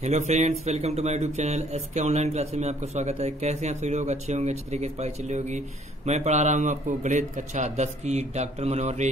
Hello friends, welcome to my YouTube channel SK online classes में आपका स्वागत है। कैसे हैं आप सभी लोग? अच्छे होंगे, अच्छी तरीके से पढ़ाई चल रही होगी। मैं पढ़ा रहा हूं आपको गणित कक्षा 10 की डॉक्टर मनोहर रे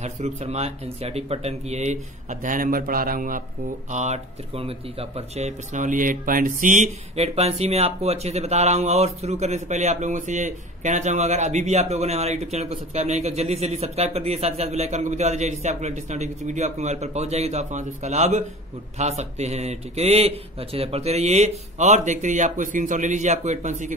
हर्षरूप शर्मा एनसीईआरटी पैटर्न की है अध्याय नंबर पढ़ा रहा हूं आपको 8 त्रिकोणमिति का परिचय प्रश्नावली 8.C में आपको अच्छे से बता रहा हूं। और शुरू करने से पहले आप लोगों से ये कहना चाहूंगा, अगर अभी भी आप लोगों ने हमारे यूट्यूब चैनल को सब्सक्राइब नहीं किया जल्दी से जल्दी सब्सक्राइब कर दिए, साथ ही साथ बेल आइकन को भी दबा दीजिए, जिससे आपको लेटेस्ट नोटिफिकेशन वीडियो आपके मोबाइल पर पहुंच जाएगी तो आप वहां से उसका लाभ उठा सकते हैं। ठीक है, तो अच्छे से पढ़ते रहिए और देखते रहिए। आपको स्क्रीनशॉट ले लीजिए, आपको 8.C के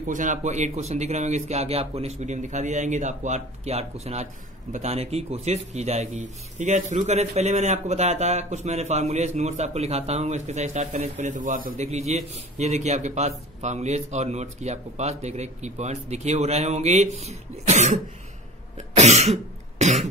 क्वेश्चन, आपको 8 क्वेश्चन दिख रहे होंगे। इसके आगे आपको नेक्स्ट वीडियो में दिखा दिए जाएंगे, तो आपको 8 के 8 क्वेश्चन आज बताने की कोशिश की जाएगी। ठीक है, शुरू करने से पहले मैंने आपको बताया था कुछ मैंने फार्मूलेज नोट्स आपको लिखाता हूँ, इसके साथ स्टार्ट करने से पहले तो वो आप लोग देख लीजिए। ये देखिए आपके पास फार्मूलेज और नोट्स की आपको पास देख रहे की पॉइंट्स दिखे हो रहे होंगे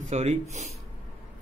सॉरी,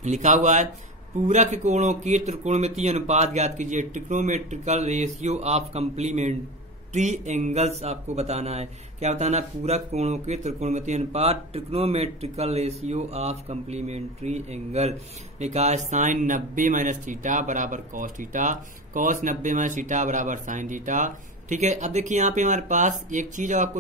लिखा हुआ है पूरक कोणों के त्रिकोणमितीय अनुपात ज्ञात कीजिए। Trigonometrical ratio of complementary angles आपको बताना है। क्या बताना? पूरक कोणों के त्रिकोणमितीय अनुपात, trigonometrical ratio of complementary angle. लिखा है साइन 90 माइनस थीटा बराबर cos theta, cos 90 minus theta बराबर साइन थीटा। ठीक है, अब देखिए यहाँ पे हमारे पास एक चीज आपको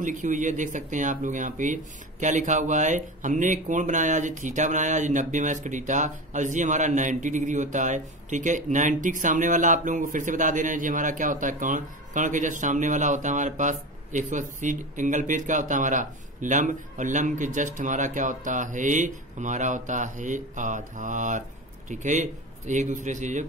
लिखी हुई है, देख सकते हैं आप लोग यहाँ पे क्या लिखा हुआ है। हमने कोण बनाया जी थीटा बनाया जी 90 माइनस का थीटा, और जी हमारा 90 डिग्री होता है। ठीक है, 90 के सामने वाला आप लोगों को फिर से बता दे रहे हैं जी हमारा क्या होता है कर्ण, कर्ण के जस्ट सामने वाला होता है हमारे पास 180 एंगल पेज का होता है हमारा लंब, और लंब के जस्ट हमारा क्या होता है, हमारा होता है आधार। ठीक है, तो एक दूसरे से जो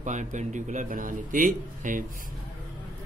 परपेंडिकुलर बना लेते हैं।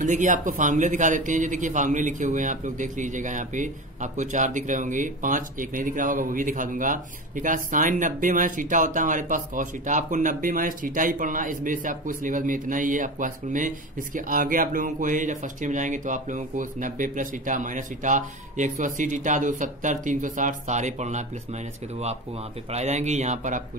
देखिए आपको फार्मूले दिखा देते हैं। ये देखिए फार्मूले लिखे हुए हैं, आप लोग देख लीजिएगा। यहाँ पे आपको 4 दिख रहे होंगे, 5 एक नहीं दिख रहा होगा, वो भी दिखा दूंगा। लिखा साइन 90 माइनस थीटा होता है हमारे पास कॉस थीटा। आपको 90 माइनस थीटा ही पढ़ना है, इस वजह से आपको इस लेवल में इतना ही है आपको हाई स्कूल में। इसके आगे आप लोगों को है जब फर्स्ट ईयर में जाएंगे तो आप लोगों को 90 plus theta minus theta 180 theta 270 360 सारे पढ़ना है प्लस माइनस के, तो वो आपको वहां पे पढ़ाए जाएंगे। यहाँ पर आपको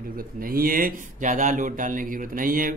जरूरत नहीं है, ज्यादा लोड डालने की जरूरत नहीं है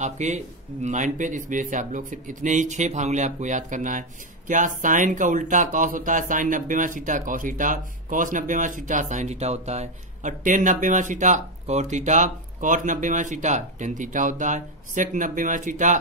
आपके माइंड पे। इस वजह से आप लोग सिर्फ इतने ही 6 फार्मूले आपको याद करना है। क्या साइन का उल्टा कॉस होता है, sine 90 minus theta cos theta, cos 90 minus theta sine theta होता है, और tan 90 minus theta cot theta, cot 90 minus theta tan theta होता है, sec 90 minus theta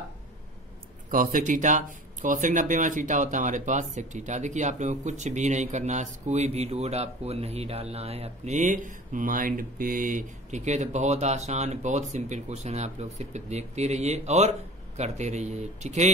cosec theta, cosec 90 minus theta होता है हमारे पास सेक थीटा। देखिए आप लोगों को कुछ भी नहीं करना है, कोई भी लोड आपको नहीं डालना है अपने माइंड पे। ठीक है, तो बहुत आसान बहुत सिंपल क्वेश्चन है, आप लोग सिर्फ देखते रहिए और करते रहिए। ठीक है,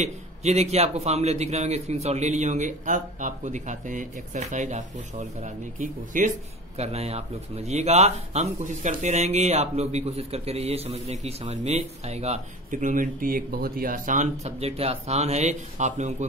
ये देखिए आपको फार्मूले दिख रहे होंगे, स्क्रीनशॉट ले लिए होंगे। अब आपको दिखाते हैं एक्सरसाइज, आपको सॉल्व कराने की कोशिश कर रहे हैं। आप लोग समझिएगा, हम कोशिश करते रहेंगे, आप लोग भी कोशिश करते रहिए, समझने की समझ में आएगा। ट्रिग्नोमेट्री एक बहुत ही आसान सब्जेक्ट है, आसान है, आप लोगों को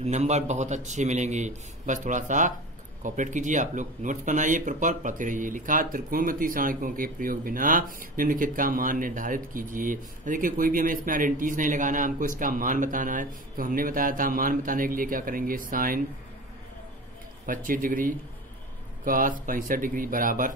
नंबर बहुत अच्छे मिलेंगे। बस थोड़ा सा कॉपरेट कीजिए, आप लोग नोट्स बनाइए, प्रॉपर पढ़ते रहिए। लिखा त्रिकोणमितीय समीकरणों के प्रयोग बिना निम्नलिखित का मान निर्धारित कीजिए। देखिए कोई भी हमें इसमें आइडेंटिटीज नहीं लगाना है, हमको इसका मान बताना है। तो हमने बताया था मान बताने के लिए क्या करेंगे, साइन 25 डिग्री कॉस 65 डिग्री बराबर,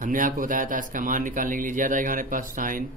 हमने आपको बताया था इसका मान निकालने के लिए ज्यादा आएगा हमारे पास साइन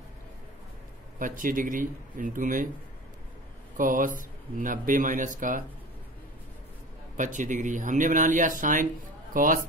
25 डिग्री इंटू में कॉस 90 माइनस का 25 डिग्री। हमने बना लिया साइन कॉस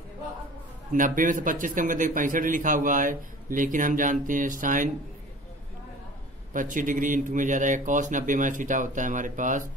90 में से 25 कम करते 65 लिखा हुआ है, लेकिन हम जानते हैं साइन 25 डिग्री इंटू में ज्यादा है कॉस 90 माइनस थीटा होता है हमारे पास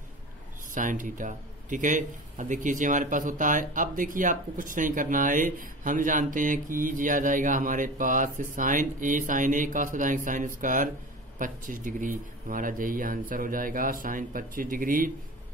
साइन थीटा। ठीक है, अब देखिए ये हमारे पास होता है। अब देखिए आपको कुछ नहीं करना है, हम जानते हैं कि ये आ जाएगा हमारे पास साइन ए कॉस हो जाएगा साइन स्क्वायर 25 डिग्री, हमारा यही आंसर हो जाएगा साइन 25 डिग्री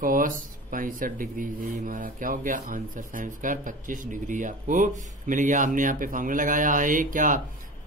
कॉस 65 डिग्री। यही हमारा क्या हो गया आंसर, साइन स्क्वायर 25 डिग्री आपको मिल गया। हमने यहाँ पे फॉर्मूला लगाया है क्या,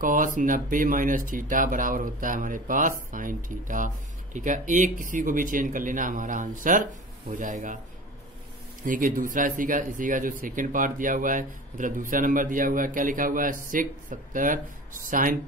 कॉस 90 माइनस थीटा बराबर होता है हमारे पास साइन थीटा। ठीक है, एक किसी को भी चेंज कर लेना, हमारा आंसर हो जाएगा। देखिए दूसरा इसी का जो सेकंड पार्ट दिया हुआ है, मतलब दूसरा नंबर दिया हुआ है, क्या लिखा हुआ है, सेक 70 साइन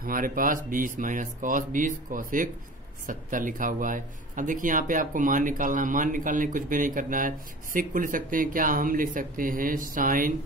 हमारे पास 20 माइनस कॉस 20 कॉसेक 70 लिखा हुआ है। अब देखिए यहाँ पे आपको मान निकालना, मान निकालने कुछ भी नहीं करना है। सेक को लिख सकते हैं क्या, हम लिख सकते हैं साइन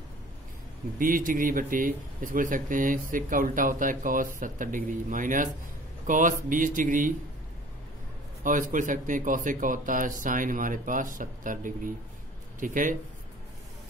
20 डिग्री बटे, इसको लिख सकते हैं सेक का उल्टा होता है cos 70 degree minus cos 20 degree, और इसको लिख सकते हैं कॉसेक का होता है साइन हमारे पास 70 डिग्री। ठीक है,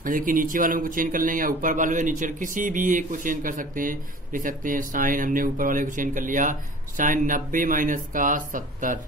देखिए नीचे वालों को चेंज कर लेंगे, ऊपर वालों या नीचे किसी भी एक को चेंज कर सकते हैं, लिख सकते हैं साइन, हमने ऊपर वाले को चेंज कर लिया साइन 90 माइनस का 70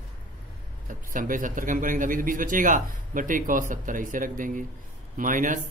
90 70 कम करेंगे तभी तो 20 बचेगा, बटे cos 70 ऐसे रख देंगे, माइनस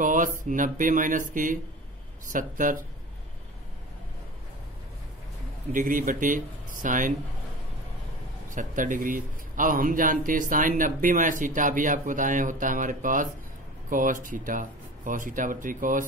cos 90 माइनस के 70 डिग्री बटे साइन 70 डिग्री। अब हम जानते हैं साइन 90 माइनस थीटा भी आपको बताया होता है हमारे पास cos थीटा बटे cos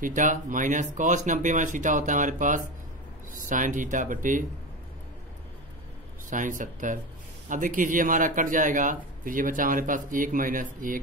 theta minus cos 90 minus theta होता है हमारे पास साइन थीटा बटे साइन 70। अब देखिए ये हमारा कट जाएगा तो ये बचा हमारे पास 1 माइनस 1,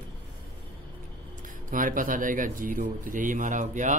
तो हमारे पास आ जाएगा 0। तो यही हमारा हो गया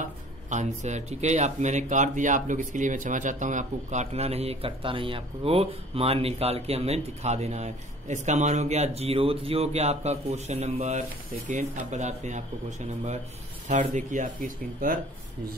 आंसर। ठीक है, आप मैंने काट दिया, आप लोग इसके लिए मैं क्षमा चाहता हूँ, आपको काटना नहीं है, कटता नहीं है, आपको वो मान निकाल के हमें दिखा देना है। इसका मान हो गया 0। तो ये हो गया आपका क्वेश्चन नंबर सेकेंड। अब बताते हैं आपको क्वेश्चन नंबर थर्ड। देखिए आपकी स्क्रीन पर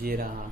ये रहा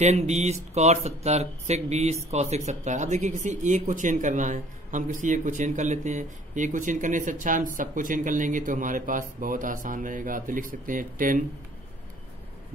10 20 cos 70 sec 20 cos 70। अब देखिए किसी एक को चेंज करना है, हम किसी एक को चेंज कर लेते हैं। एक को चेंज करने से अच्छा हम सबको चेंज कर लेंगे तो हमारे पास बहुत आसान रहेगा। तो लिख सकते हैं 10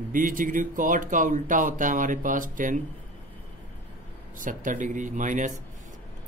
20 डिग्री कॉट का उल्टा होता है हमारे पास 10 70 डिग्री माइनस,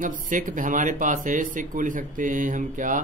अब सेक हमारे पास है, सेक को लिख सकते हैं हम क्या,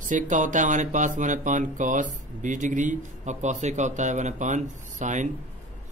सेक का होता है हमारे पास 1 cos 20 डिग्री और कॉसेक का होता है 1 sin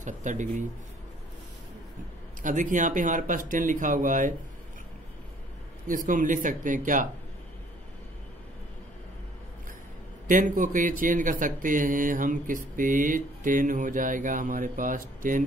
70 डिग्री। अब देखिए यहाँ पे हमारे पास 10 लिखा हुआ है, इसको हम लिख सकते हैं क्या, 10 को कहीं चेंज कर सकते हैं हम किस पे, 10 हो जाएगा हमारे पास 10।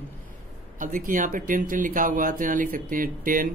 अब देखिए यहाँ पे 10 लिखा हुआ है तो यहाँ लिख सकते हैं 10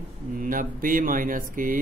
90 माइनस के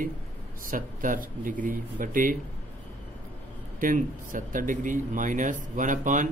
70 डिग्री बटे 10 70 डिग्री माइनस 1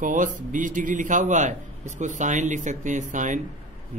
cos 20 डिग्री लिखा हुआ है, इसको साइन लिख सकते हैं, साइन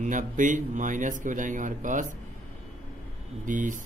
90 माइनस के हो जाएंगे हमारे पास 20।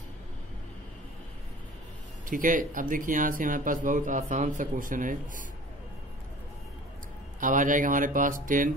ठीक है, अब देखिए यहाँ से हमारे पास बहुत आसान सा क्वेश्चन है। अब आ जाएगा हमारे पास 10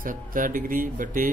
70 डिग्री बटे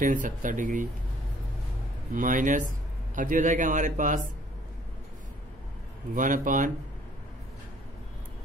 10 70 डिग्री माइनस, अब हो जाएगा हमारे पास 1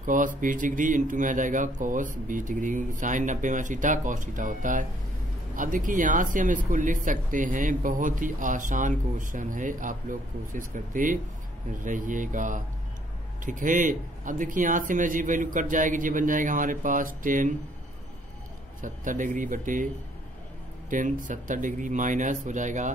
cos 20 डिग्री इंटू में आ जाएगा cos 20 डिग्री, साइन 90 में थीटा cos थीटा होता है। अब देखिए यहाँ से हम इसको लिख सकते हैं, बहुत ही आसान क्वेश्चन है, आप लोग कोशिश करते रहिएगा। ठीक है, अब देखिए यहाँ से मैं जी वैल्यू कट जाएगी, जी बन जाएगा हमारे पास 10 70 डिग्री बटे 10 70 डिग्री माइनस हो जाएगा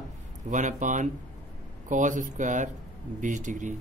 1 cos स्क्वायर 20 डिग्री।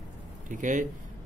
ठीक है,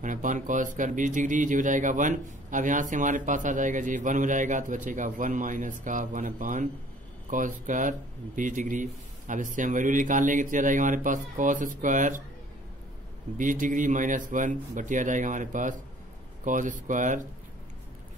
1 cos स्क्वायर 20 डिग्री जी हो जाएगा 1। अब यहाँ से हमारे पास आ जाएगा जी 1 हो जाएगा तो बचेगा 1 माइनस का 1 cos स्क्वायर 20 डिग्री। अब इससे हम वैल्यू निकाल लेंगे तो आ जाएगा हमारे पास cos स्क्वायर 20 डिग्री माइनस 1 बटी आ जाएगा हमारे पास cos स्क्वायर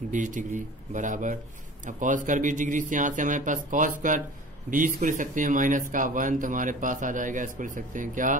20 डिग्री बराबर, अब cos स्क्वायर 20 डिग्री से यहाँ से हमारे पास cos स्क्वायर 20 को लिख सकते हैं माइनस का 1, तो हमारे पास आ जाएगा, इसको लिख सकते हैं क्या,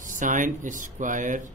साइन स्क्वायर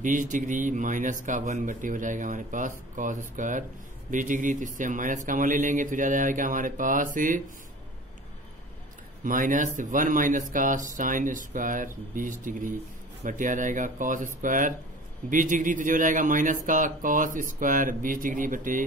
20 डिग्री माइनस का 1 बटे हो जाएगा हमारे पास cos स्क्वायर 20 डिग्री। तो इससे हम माइनस का मान ले लेंगे तो जा जाएगा हमारे पास माइनस 1 माइनस का साइन स्क्वायर 20 डिग्री बटे आ जाएगा cos स्क्वायर 20 डिग्री, तो जो हो जाएगा माइनस का cos स्क्वायर 20 डिग्री बटे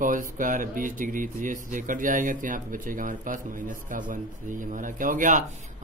cos स्क्वायर 20 डिग्री, तो ये सीधे कट जाएंगे तो यहाँ पे बचेगा हमारे पास माइनस का 1। ये हमारा क्या हो गया,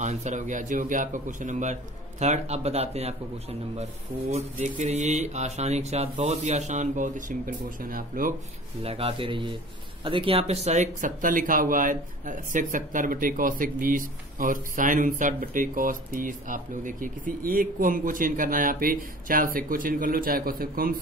आंसर हो गया। जो हो गया आपका क्वेश्चन नंबर थर्ड। अब बताते हैं आपको क्वेश्चन नंबर 4। देखते रहिए आसानी के साथ, बहुत ही आसान बहुत ही सिंपल क्वेश्चन है, आप लोग लगाते रहिए। अब देखिए यहाँ पे सेक 70 लिखा हुआ है, सेक 70 बटे कॉसेक 20 और साइन 59 बटे कॉस 30। आप लोग देखिए किसी एक को हमको चेंज करना है यहाँ पे, चाहे सेक को चेंज कर लो चाहे कॉसेक को, हम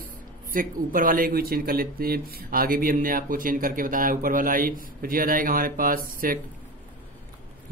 सेक ऊपर वाले को ही चेंज कर लेते हैं। आगे भी हमने आपको चेंज करके बताया ऊपर वाला ही, तो दिया जाएगा हमारे पास सेक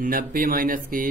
90 माइनस के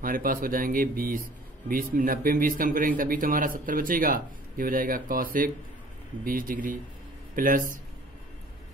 हमारे पास हो जाएंगे 20 90 में 20 कम करेंगे तभी तो हमारा 70 बचेगा। ये हो जाएगा कॉसेक 20 डिग्री प्लस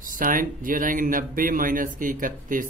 साइन ये आ जाएंगे 90 माइनस के 31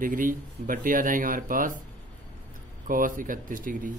डिग्री बटे आ जाएंगे हमारे पास कॉस 31 डिग्री।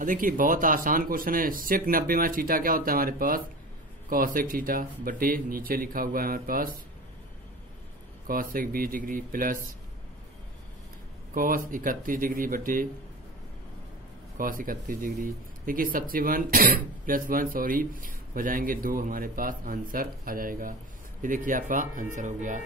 अब देखिए बहुत आसान क्वेश्चन है। सेक 90 माइनस थीटा क्या होता है हमारे पास, कॉसेक थीटा बटे नीचे लिखा हुआ है हमारे पास cosec 20 degree plus cos 31 degree बटे कॉस 31 डिग्री। देखिए सबसे 1 प्लस 1 सॉरी हो जाएंगे 2, हमारे पास आंसर आ जाएगा। ये देखिए आपका आंसर हो गया।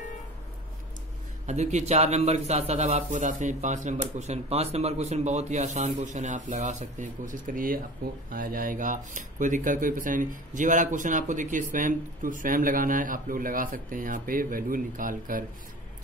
अब देखिए 4 नंबर के साथ साथ अब आपको बताते हैं 5 नंबर क्वेश्चन। 5 नंबर क्वेश्चन बहुत ही आसान क्वेश्चन है, आप लगा सकते हैं, कोशिश करिए आपको आ जाएगा, कोई दिक्कत कोई परेशानी नहीं। ये वाला क्वेश्चन आपको देखिए स्वयं टू स्वयं लगाना है, आप लोग लगा सकते हैं यहाँ पे वैल्यू निकाल कर,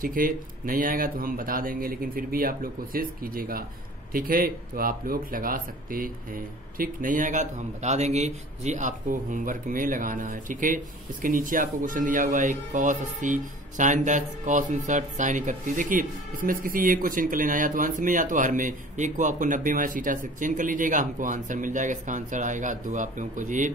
ठीक है। नहीं आएगा तो हम बता देंगे, लेकिन फिर भी आप लोग कोशिश कीजिएगा, ठीक है। तो आप लोग लगा सकते हैं, ठीक। नहीं आएगा तो हम बता देंगे, जी आपको होमवर्क में लगाना है, ठीक है। इसके नीचे आपको क्वेश्चन दिया हुआ है cos 80, sin 10, cos 59, sin 31। देखिए इसमें से किसी एक को चेंज कर लेना है, या तो अंश में या तो हर में। एक को आपको 90 माइनस थीटा से चेंज कर लीजिएगा, हमको आंसर मिल जाएगा। इसका आंसर आएगा 2। आप लोगों को ये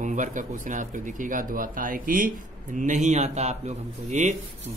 होमवर्क का क्वेश्चन आप लोग देखिएगा 2 आता है कि नहीं आता, आप लोग हमको ये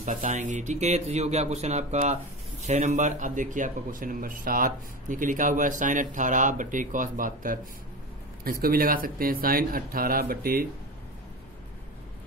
बताएंगे, ठीक है। तो ये हो गया क्वेश्चन आपका 6 नंबर। अब देखिए आपका क्वेश्चन नंबर 7, ये लिखा हुआ है sin 18 बटे cos 72। इसको भी लगा सकते हैं, sin 18 बटे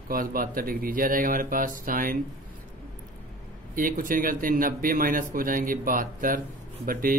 cos 72 डिग्री। आ जाएगा हमारे पास sin, एक को चेंज करते हैं, 90 माइनस हो जाएंगे 72 बटे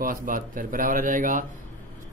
cos 72 बराबर आ जाएगा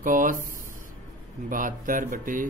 cos 72 बटे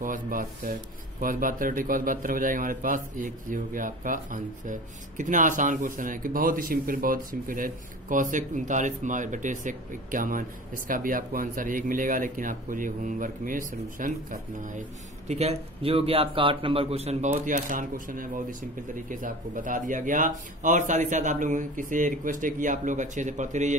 cos 72। cos 72 बटे cos 72 हो जाएगा हमारे पास 1। ये हो गया आपका आंसर। कितना आसान क्वेश्चन है कि बहुत ही सिंपल है। cosec 39 बटे sec 51, इसका भी आपको आंसर 1 मिलेगा, लेकिन आपको ये होमवर्क में सोल्यूशन करना है, ठीक है। ये हो गया आपका 8 नंबर क्वेश्चन। बहुत ही आसान क्वेश्चन है, बहुत ही सिंपल तरीके से आपको बता दिया गया। और साथ ही साथ आप लोगों से रिक्वेस्ट है कि आप लोग अच्छे से पढ़ते रहिए,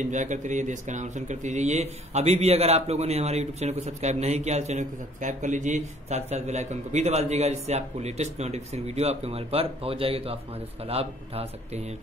एंजॉय करते रहिए, देश का नाम रोशन करते रहिए। अभी भी अगर आप लोगों ने हमारे यूट्यूब चैनल को सब्सक्राइब नहीं किया, चैनल को सब्सक्राइब कर लीजिए, साथ ही साथ बेल आइकन को भी दबा दीजिएगा, जिससे आपको लेटेस्ट नोटिफिकेशन वीडियो आपके मोबाइल पर पहुंच जाएगी, तो आप हमारे उसका लाभ उठा सकते हैं।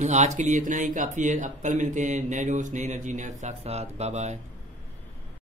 आज के लिए इतना ही काफी है। अब कल मिलते हैं नए जोश, नई एनर्जी, नए उत्साह के साथ। Bye bye.